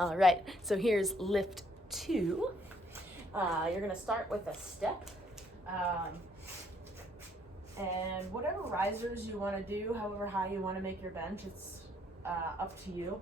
All right, so here's lift 2. You're gonna start with a step. And whatever risers you wanna do, however high you wanna make your bench, it's up to you.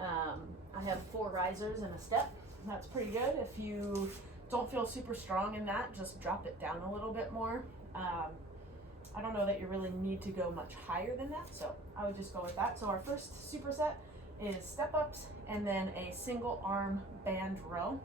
I have 4 risers and a step. That's pretty good. If you don't feel super strong in that, just drop it down a little bit more. I don't know that you really need to go much higher than that, so I would just go with that. So our first superset is step ups and then a single arm band row.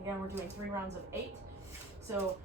Again, we're doing 3 rounds of 8. So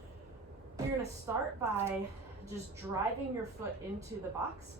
you're gonna start by just driving your foot into the box.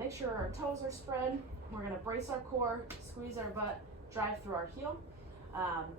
Make sure our toes are spread. We're gonna brace our core, squeeze our butt, drive through our heel.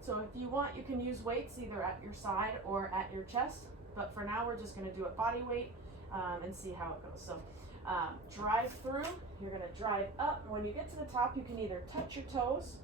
So if you want, you can use weights either at your side or at your chest, but for now we're just gonna do a body weight and see how it goes. So drive through, you're gonna drive up. When you get to the top, you can either touch your toes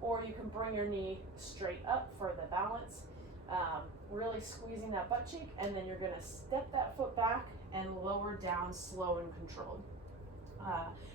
or you can bring your knee straight up for the balance. Really squeezing that butt cheek, and then you're gonna step that foot back and lower down slow and controlled.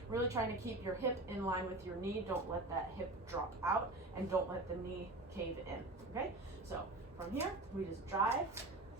Really trying to keep your hip in line with your knee. Don't let that hip drop out and don't let the knee cave in, okay? So from here, we just drive,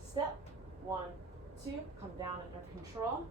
step, 1, 2, come down under control,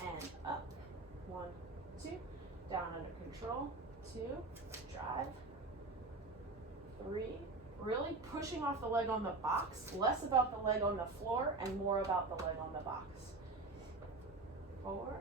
and up, 1, 2, down under control, 2, drive, 3, really pushing off the leg on the box, less about the leg on the floor and more about the leg on the box, 4,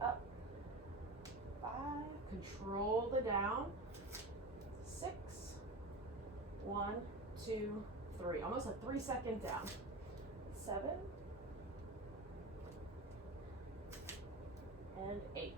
up, 5, control the down, 6, 1, 2, 3, almost a 3-second down, 7, and 8,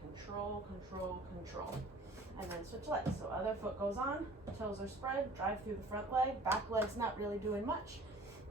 control, control, control, and then switch legs. So other foot goes on, toes are spread, drive through the front leg, back leg's not really doing much,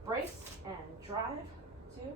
brace and drive, 2,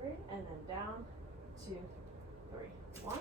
3, and then down, 2, 3, 1,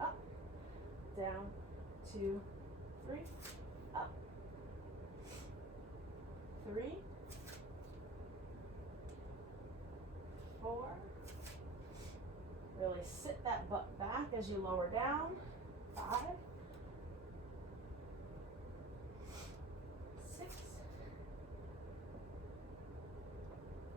up, down, 2, 3, up, 3, 4, really sit that butt back as you lower down, 5, 6,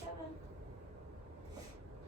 7,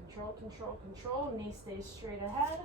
control, control, control, knee stays straight ahead,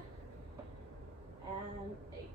and 8.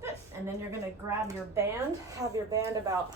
Good, and then you're gonna grab your band, have your band about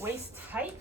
waist height,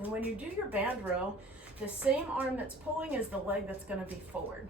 and when you do your band row, the same arm that's pulling is the leg that's gonna be forward.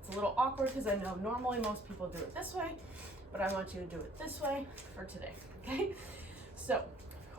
It's a little awkward because I know normally most people do it this way, but I want you to do it this way for today, okay? So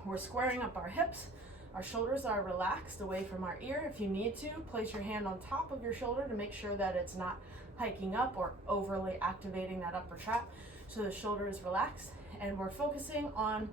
we're squaring up our hips. Our shoulders are relaxed away from our ear. If you need to, place your hand on top of your shoulder to make sure that it's not hiking up or overly activating that upper trap. So the shoulder is relaxed, and we're focusing on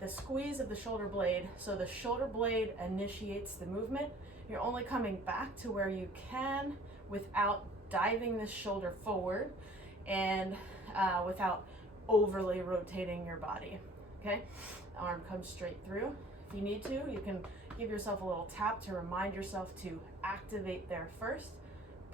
the squeeze of the shoulder blade. So the shoulder blade initiates the movement. You're only coming back to where you can without diving the shoulder forward and without overly rotating your body, okay? Arm comes straight through. If you need to, you can give yourself a little tap to remind yourself to activate there first.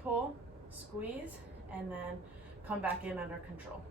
Pull, squeeze, and then come back in under control.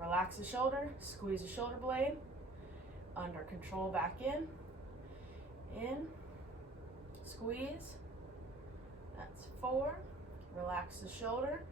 Relax the shoulder, squeeze the shoulder blade, under control back in, squeeze, that's 4, relax the shoulder,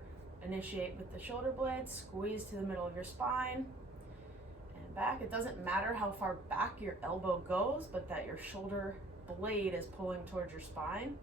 initiate with the shoulder blade, squeeze to the middle of your spine, and back. It doesn't matter how far back your elbow goes, but that your shoulder blade is pulling towards your spine.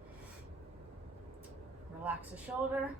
Relax the shoulder,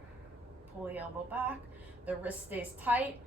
pull the elbow back, the wrist stays tight,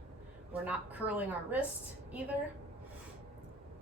we're not curling our wrist either.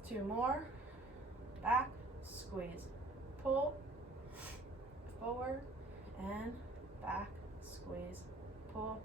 2 more, back, squeeze, pull, forward, and back, squeeze, pull,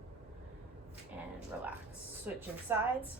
and relax. Switching sides,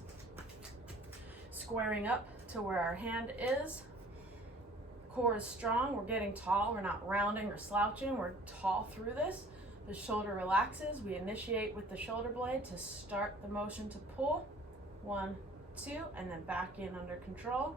squaring up to where our hand is. Core is strong, we're getting tall, we're not rounding or slouching, we're tall through this. The shoulder relaxes, we initiate with the shoulder blade to start the motion to pull. 1, 2, and then back in under control.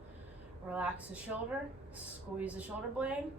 Relax the shoulder, squeeze the shoulder blade.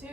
2,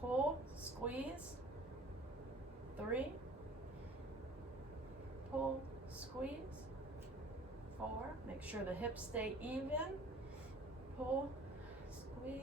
pull, squeeze. 3, pull, squeeze. 4, make sure the hips stay even. Pull, squeeze.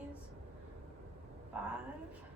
5,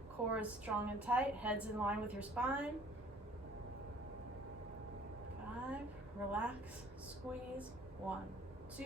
core is strong and tight, head's in line with your spine. 5, relax, squeeze. 1, 2,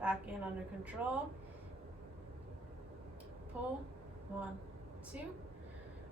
back in under control. Pull, 1, 2,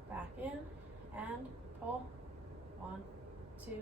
back in, and pull, 1, 2,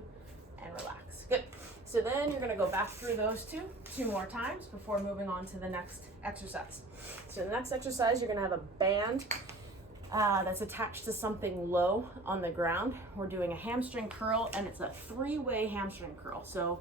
and relax. Good. So then you're gonna go back through those two more times before moving on to the next exercise. So the next exercise, you're gonna have a band that's attached to something low on the ground. We're doing a hamstring curl, and it's a 3-way hamstring curl. So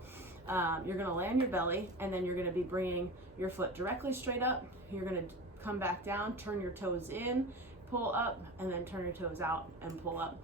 you're gonna lay on your belly, and then you're gonna be bringing your foot directly straight up. You're gonna come back down, turn your toes in, pull up, and then turn your toes out and pull up.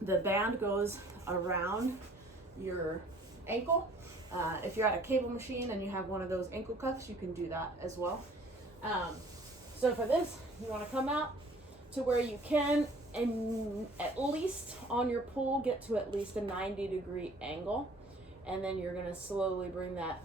The band goes around your ankle. If you're at a cable machine and you have one of those ankle cuffs, you can do that as well. So for this, you want to come out to where you can, and at least on your pull, get to at least a 90-degree angle, and then you're going to slowly bring that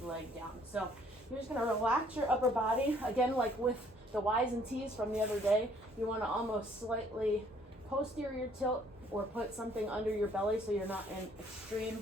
leg down. So you're just going to relax your upper body. Again, like with the Y's and T's from the other day, you want to almost slightly posterior tilt or put something under your belly so you're not in extreme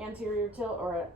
anterior tilt, or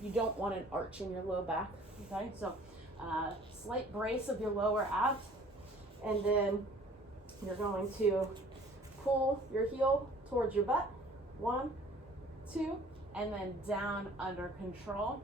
you don't want an arch in your low back. Okay, so slight brace of your lower abs, and then you're going to pull your heel towards your butt. 1, 2, and then down under control.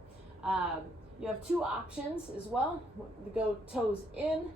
You have 2 options as well. You go toes in.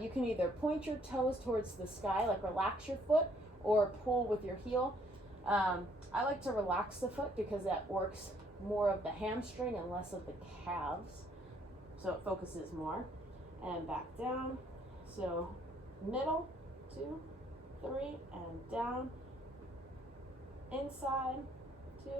You can either point your toes towards the sky, like relax your foot, or pull with your heel. I like to relax the foot because that works more of the hamstring and less of the calves. So it focuses more. And back down. So middle, 2, 3, and down. Inside, 2,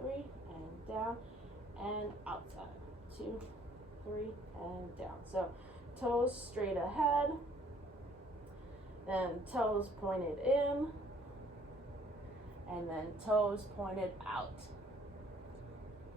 3, and down. And outside, 2, 3, and down. So toes straight ahead, then toes pointed in, and then toes pointed out.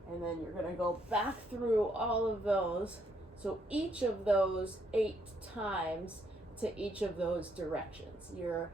And then you're going to go back through all of those. So each of those 8 times to each of those directions. Your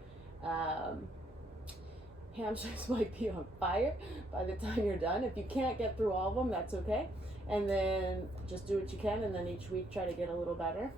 hamstrings might be on fire by the time you're done. If you can't get through all of them, that's okay. And then just do what you can, and then each week try to get a little better.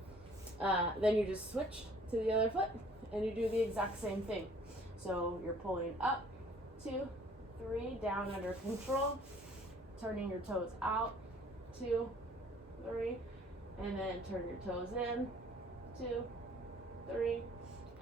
Then you just switch to the other foot, and you do the exact same thing. So you're pulling up, 2, 3, down under control, turning your toes out, 2, 3, and then turn your toes in, 2, 3,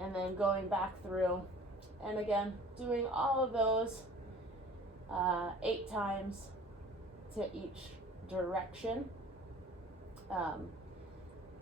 and then going back through. And again, doing all of those 8 times to each direction,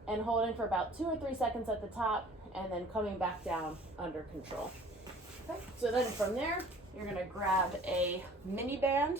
and holding for about 2 or 3 seconds at the top, and then coming back down under control. Okay. So then from there, you're going to grab a mini band.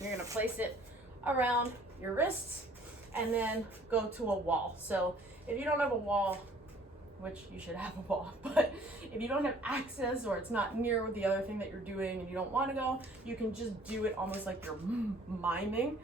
You're going to place it around your wrists, and then go to a wall. So if you don't have a wall, which you should have a wall, but if you don't have access, or it's not near the other thing that you're doing and you don't want to go, you can just do it almost like you're miming.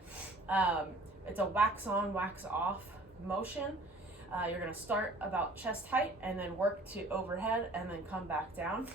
It's a wax on, wax off motion. You're going to start about chest height and then work to overhead and then come back down.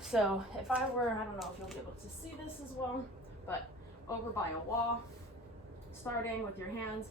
So if I were, I don't know if you'll be able to see this as well, but over by a wall, starting with your hands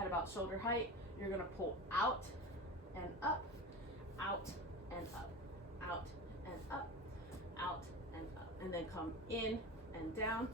at about shoulder height, you're going to pull out and up, out and up, out and up, out and up, and then come in and down,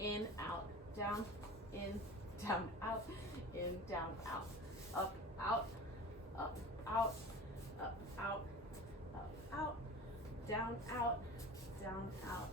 in, out, down, in, down, out, in, down, out, up, out, up, out, up, out, up, out, down, out, down, out,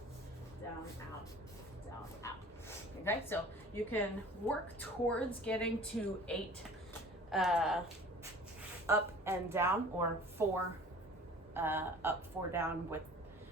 down, out, down, out. Okay, so you can work towards getting to 8 up and down, or 4 up, 4 down, with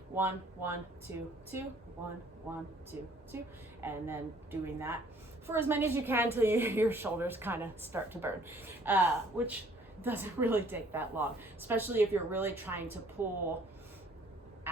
1, 1, 2, 2, 1, 1, 2, 2, and then doing that for as many as you can till your shoulders kind of start to burn, which doesn't really take that long, especially if you're really trying to pull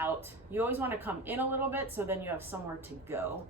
out. You always want to come in a little bit so then you have somewhere to go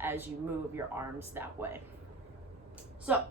as you move your arms that way. So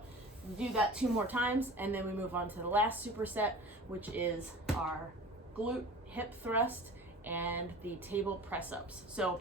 do that 2 more times, and then we move on to the last superset, which is our glute hip thrust and the table press ups. So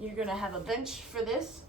you're gonna have a bench for this.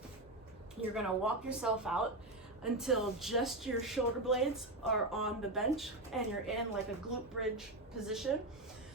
You're gonna walk yourself out until just your shoulder blades are on the bench and you're in like a glute bridge position.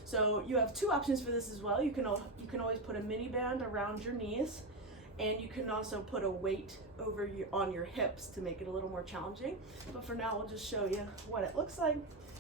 So you have 2 options for this as well. You can always put a mini band around your knees, and you can also put a weight over on your hips to make it a little more challenging. But for now, we'll just show you what it looks like.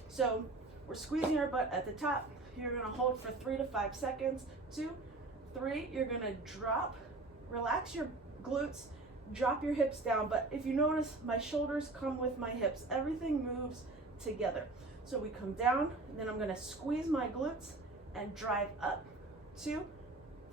So we're squeezing our butt at the top. You're gonna hold for 3 to 5 seconds. 2, 3, you're gonna drop, relax your glutes, drop your hips down. But if you notice, my shoulders come with my hips. Everything moves together. So we come down, and then I'm gonna squeeze my glutes and drive up. 2,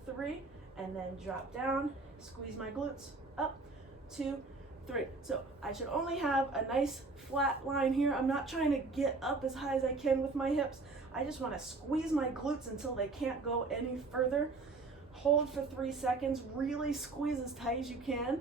3, and then drop down, squeeze my glutes, up, 2, 3. So I should only have a nice flat line here. I'm not trying to get up as high as I can with my hips. I just want to squeeze my glutes until they can't go any further. Hold for 3 seconds, really squeeze as tight as you can,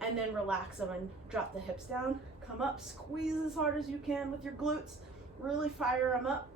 and then relax them and drop the hips down. Come up, squeeze as hard as you can with your glutes, really fire them up,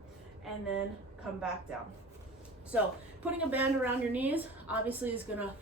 and then come back down. So putting a band around your knees obviously is gonna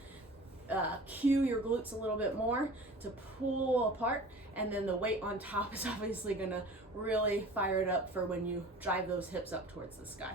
cue your glutes a little bit more to pull apart, and then the weight on top is obviously gonna really fire it up for when you drive those hips up towards the sky.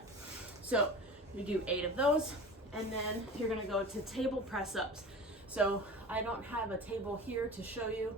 So you do 8 of those, and then you're gonna go to table press ups. So I don't have a table here to show you.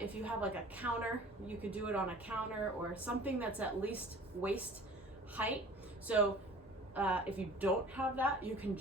If you have like a counter, you could do it on a counter or something that's at least waist height. So if you don't have that, you can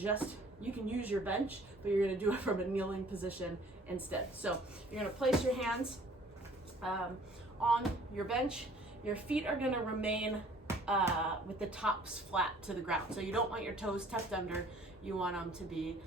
use your bench, but you're gonna do it from a kneeling position instead. So you're gonna place your hands on your bench. Your feet are gonna remain with the tops flat to the ground. So you don't want your toes tucked under. You want them to be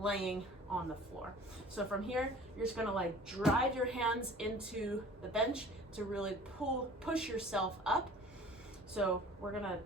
laying on the floor. So from here, you're just gonna like drive your hands into the bench to really push yourself up. So we're gonna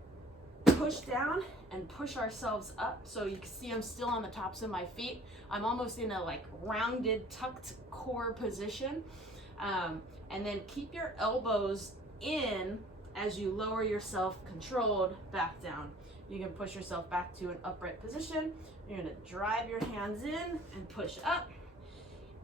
push down and push ourselves up. So you can see I'm still on the tops of my feet. I'm almost in a like rounded, tucked core position. And then keep your elbows in as you lower yourself controlled back down. You can push yourself back to an upright position. You're gonna drive your hands in and push up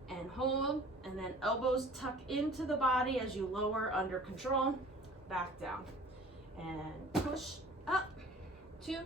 and hold, and then elbows tuck into the body as you lower under control, back down. And push up, 2,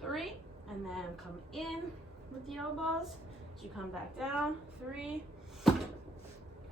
3, and then come in with the elbows as you come back down, 3,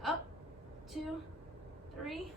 up, 2, 3,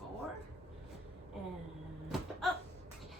4, and up.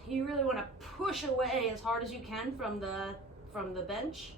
You really want to push away as hard as you can from the bench.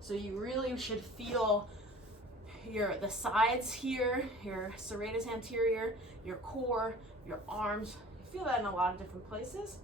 So you really should feel the sides here, your serratus anterior, your core, your arms. You feel that in a lot of different places.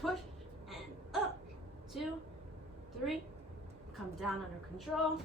Push and up, 2, 3, come down under control.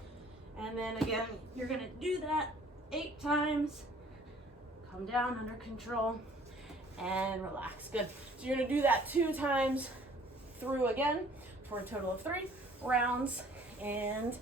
And then again, you're gonna do that 8 times. Come down under control and relax. Good. So you're gonna do that 2 times through again for a total of 3 rounds. And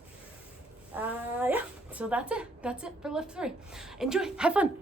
yeah, so that's it for lift 3. Enjoy, have fun.